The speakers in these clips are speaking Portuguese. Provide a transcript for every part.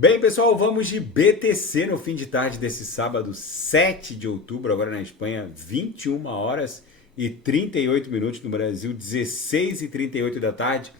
Bem, pessoal, vamos de BTC no fim de tarde desse sábado, 7 de outubro, agora na Espanha, 21 horas e 38 minutos, no Brasil, 16 e 38 da tarde.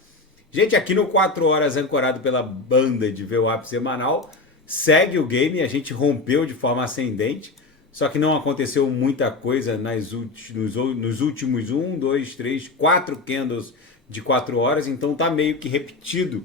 Gente, aqui no 4 horas, ancorado pela banda de VWAP semanal, segue o game, a gente rompeu de forma ascendente, só que não aconteceu muita coisa nos últimos 1, 2, 3, 4 candles de 4 horas, então tá meio que repetido.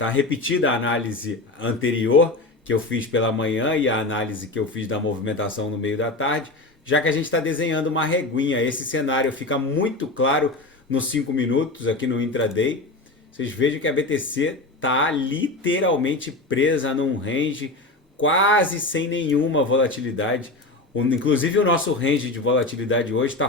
Tá repetida a análise anterior que eu fiz pela manhã e a análise que eu fiz da movimentação no meio da tarde, já que a gente está desenhando uma reguinha. Esse cenário fica muito claro nos 5 minutos aqui no intraday. Vocês vejam que a BTC está literalmente presa num range quase sem nenhuma volatilidade. Inclusive o nosso range de volatilidade hoje está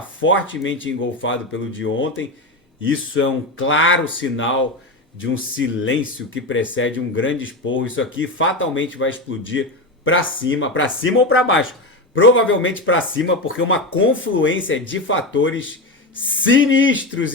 fortemente engolfado pelo de ontem. Isso é um claro sinal de um silêncio que precede um grande esporro. Isso aqui fatalmente vai explodir para cima ou para baixo. Provavelmente para cima, porque uma confluência de fatores sinistros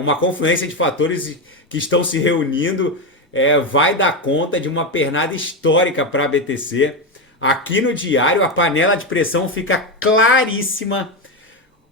uma confluência de fatores que estão se reunindo, vai dar conta de uma pernada histórica para a BTC. Aqui no diário a panela de pressão fica claríssima.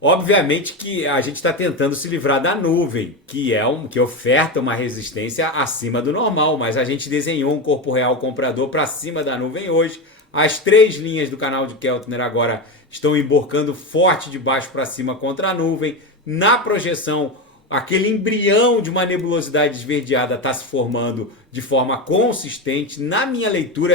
Obviamente que a gente está tentando se livrar da nuvem, que oferta uma resistência acima do normal, mas a gente desenhou um corpo real comprador para cima da nuvem hoje. As 3 linhas do canal de Keltner agora estão emborcando forte de baixo para cima contra a nuvem. Na projeção, aquele embrião de uma nebulosidade esverdeada está se formando de forma consistente. Na minha leitura,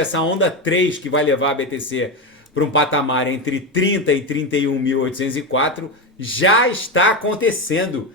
essa onda 3 que vai levar a BTC para um patamar entre 30 e 31.804 já está acontecendo.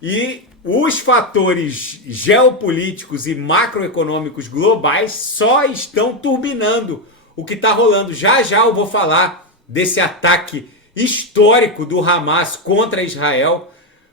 E os fatores geopolíticos e macroeconômicos globais só estão turbinando o que está rolando. Já já eu vou falar desse ataque histórico do Hamas contra Israel.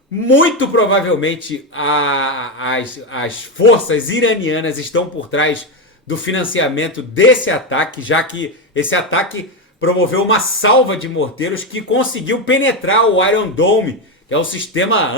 Muito provavelmente as forças iranianas estão por trás do financiamento desse ataque, já que esse ataque promoveu uma salva de morteiros que conseguiu penetrar o Iron Dome, que é o sistema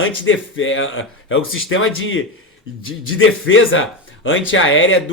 de defesa antiaérea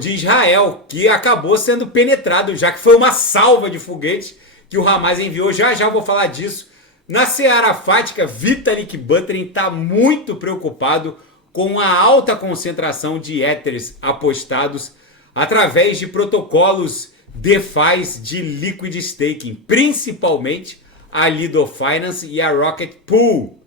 de Israel, que acabou sendo penetrado, já que foi uma salva de foguetes que o Hamas enviou. Já já vou falar disso. Na seara fática, Vitalik Buterin está muito preocupado com a alta concentração de éteres apostados através de protocolos DeFi de Liquid Staking, principalmente a Lido Finance e a Rocket Pool.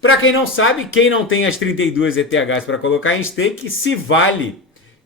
Para quem não sabe, quem não tem as 32 ETHs para colocar em stake, se vale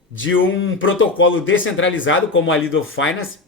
de um protocolo descentralizado como a Lido Finance,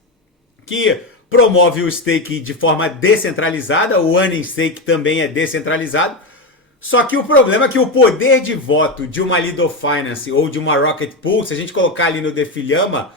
que promove o stake de forma descentralizada. O Earning Stake também é descentralizado. Só que o problema é que o poder de voto de uma Lido Finance ou de uma Rocket Pool, se a gente colocar ali no Defilhama,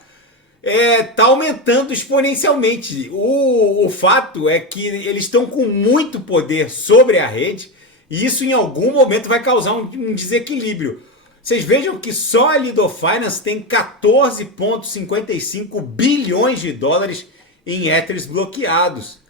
tá aumentando exponencialmente. O fato é que eles estão com muito poder sobre a rede e isso em algum momento vai causar um desequilíbrio. Vocês vejam que só a Lido Finance tem 14,55 bilhões de dólares em Ethers bloqueados.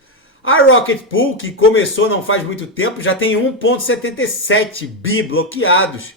A Rocket Pool, que começou não faz muito tempo, já tem 1,77 bi bloqueados.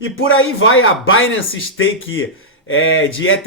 E por aí vai a Binance Stake de ETH,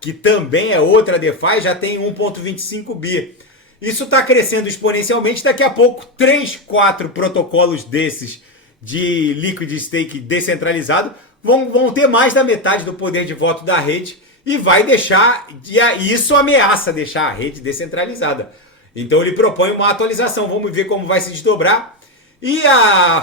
que também é outra DeFi, já tem 1,25 bi. Isso está crescendo exponencialmente. Daqui a pouco, 3, 4 protocolos desses de Liquid Stake descentralizado vão ter mais da metade do poder de voto da rede e vai deixar, e isso ameaça deixar a rede descentralizada. Então ele propõe uma atualização. Vamos ver como vai se desdobrar. E a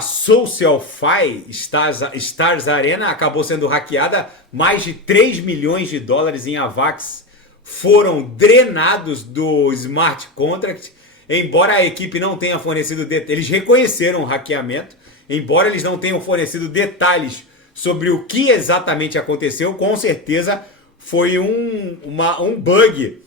SocialFi Stars Arena acabou sendo hackeada. Mais de 3 milhões de dólares em AVAX foram drenados do smart contract. Embora a equipe não tenha fornecido detalhes, eles reconheceram o hackeamento. Embora eles não tenham fornecido detalhes sobre o que exatamente aconteceu, com certeza foi um bug,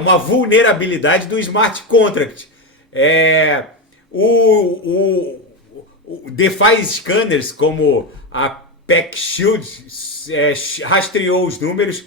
uma vulnerabilidade do smart contract. O DeFi Scanners, como a PackShield, rastreou os números.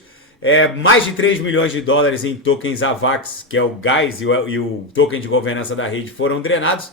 Mais de 3 milhões de dólares em tokens AVAX, que é o GAIS e o token de governança da rede, foram drenados.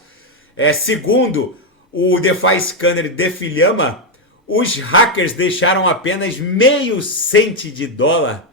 Segundo o DeFi Scanner Defilhama, os hackers deixaram apenas meio cento de dólar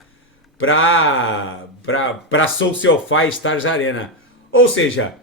para SocialFi Stars Arena. Ou seja,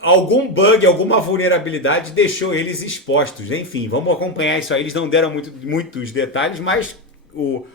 algum bug, alguma vulnerabilidade deixou eles expostos. Enfim, vamos acompanhar isso aí. Eles não deram muitos detalhes, mas o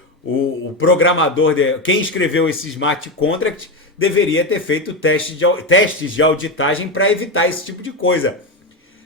programador, quem escreveu esse smart contract, deveria ter feito testes de auditagem para evitar esse tipo de coisa.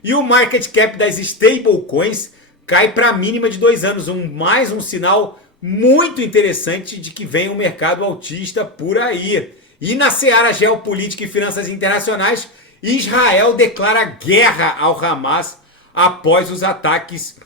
E o market cap das stablecoins cai para a mínima de 2 anos. Mais um sinal muito interessante de que vem um mercado altista por aí. E na seara geopolítica e finanças internacionais, Israel declara guerra ao Hamas após os ataques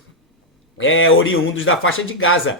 oriundos da faixa de Gaza.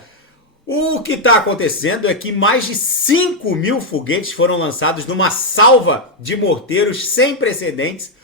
O que está acontecendo é que mais de 5.000 foguetes foram lançados numa salva de morteiros sem precedentes.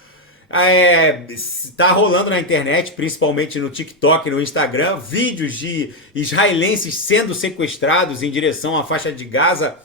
Está rolando na internet, principalmente no TikTok, no Instagram, vídeos de israelenses sendo sequestrados em direção à faixa de Gaza.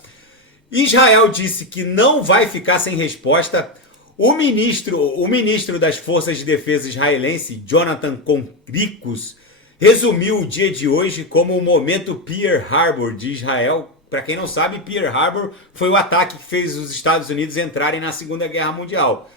Israel disse que não vai ficar sem resposta. O ministro das Forças de Defesa israelense, Jonathan Conricus, resumiu o dia de hoje como o momento Pearl Harbor de Israel. Para quem não sabe, Pearl Harbor foi o ataque que fez os Estados Unidos entrarem na Segunda Guerra Mundial.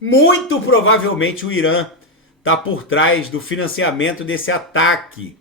Muito provavelmente o Irã está por trás do financiamento desse ataque.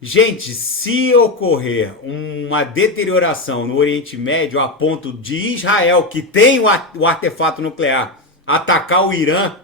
Gente, se ocorrer uma deterioração no Oriente Médio a ponto de Israel, que tem o artefato nuclear, atacar o Irã,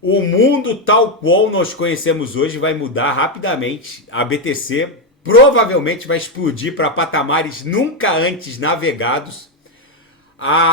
o mundo tal qual nós conhecemos hoje vai mudar rapidamente. A BTC provavelmente vai explodir para patamares nunca antes navegados.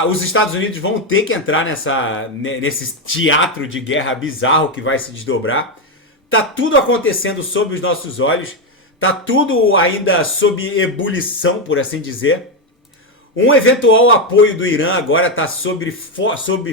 Os Estados Unidos vão ter que entrar nesse teatro de guerra bizarro que vai se desdobrar. Tá tudo acontecendo sob os nossos olhos. Tá tudo ainda sob ebulição, por assim dizer. Um eventual apoio do Irã agora está sob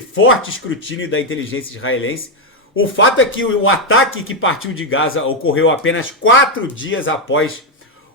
forte escrutínio da inteligência israelense. O fato é que o ataque que partiu de Gaza ocorreu apenas 4 dias após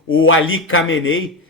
o Ali Khamenei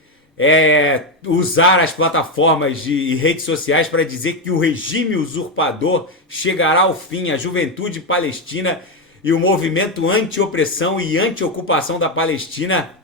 usar as plataformas e redes sociais para dizer que o regime usurpador chegará ao fim. A juventude palestina e o movimento anti-opressão e anti-ocupação da Palestina,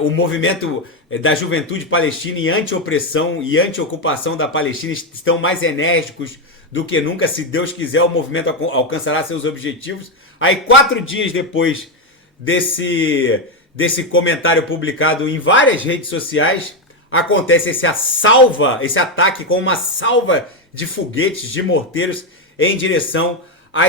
o movimento da juventude palestina e anti-opressão e anti-ocupação da Palestina estão mais enérgicos do que nunca. Se Deus quiser, o movimento alcançará seus objetivos. Aí 4 dias depois desse comentário publicado em várias redes sociais, acontece esse ataque com uma salva de foguetes, de morteiros em direção a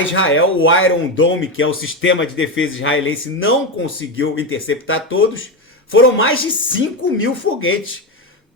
Israel. O Iron Dome, que é o sistema de defesa israelense, não conseguiu interceptar todos. Foram mais de 5.000 foguetes.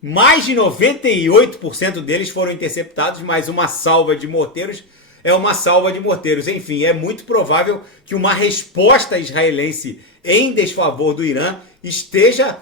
Mais de 98% deles foram interceptados, mas uma salva de morteiros é uma salva de morteiros. Enfim, é muito provável que uma resposta israelense em desfavor do Irã esteja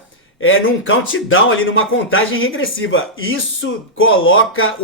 num countdown ali, numa contagem regressiva. Isso coloca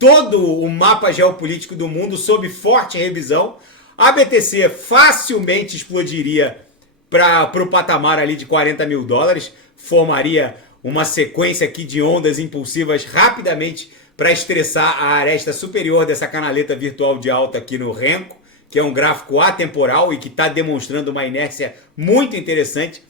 todo o mapa geopolítico do mundo sob forte revisão. A BTC facilmente explodiria para o patamar ali de 40 mil dólares, formaria uma sequência aqui de ondas impulsivas rapidamente para estressar a aresta superior dessa canaleta virtual de alta aqui no Renko, que é um gráfico atemporal e que está demonstrando uma inércia muito interessante.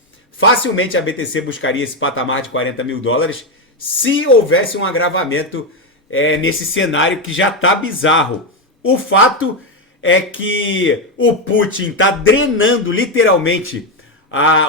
Facilmente a BTC buscaria esse patamar de 40 mil dólares se houvesse um agravamento nesse cenário que já está bizarro. O fato é que o Putin está drenando literalmente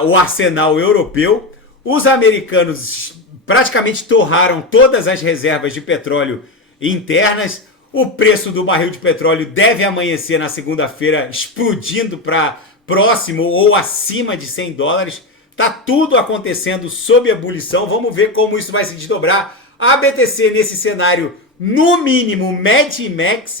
o arsenal europeu. Os americanos praticamente torraram todas as reservas de petróleo internas. O preço do barril de petróleo deve amanhecer na segunda-feira explodindo para próximo ou acima de 100 dólares. Tá tudo acontecendo sob ebulição. Vamos ver como isso vai se desdobrar. A BTC nesse cenário, no mínimo, Mad Max,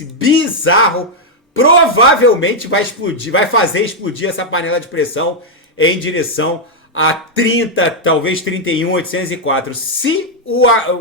bizarro, provavelmente vai explodir, vai fazer explodir essa panela de pressão em direção a 30, talvez 31.804.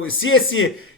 Se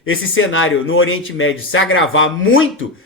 esse cenário no Oriente Médio se agravar muito,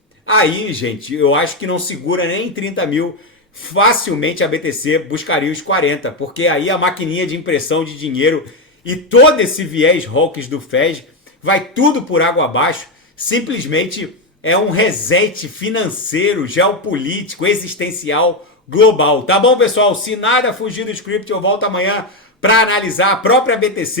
aí, gente, eu acho que não segura nem 30 mil. Facilmente a BTC buscaria os 40, porque aí a maquininha de impressão de dinheiro e todo esse viés hawkish do Fed vai tudo por água abaixo. Simplesmente é um reset financeiro, geopolítico, existencial, global. Tá bom, pessoal? Se nada fugir do script, eu volto amanhã para analisar a própria BTC.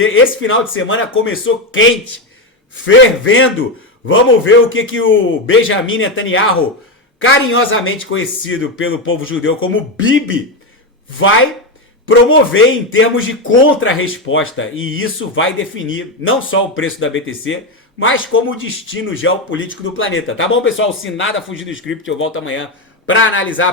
Esse final de semana começou quente, fervendo. Vamos ver o que o Benjamin Netanyahu, carinhosamente conhecido pelo povo judeu como Bibi, vai promover em termos de contra-resposta. E isso vai definir não só o preço da BTC, mas como o destino geopolítico do planeta. Tá bom, pessoal? Se nada fugir do script, eu volto amanhã para analisar a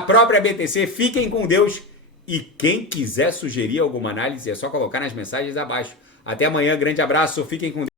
própria BTC. Fiquem com Deus. E quem quiser sugerir alguma análise, é só colocar nas mensagens abaixo. Até amanhã, grande abraço, fiquem com Deus.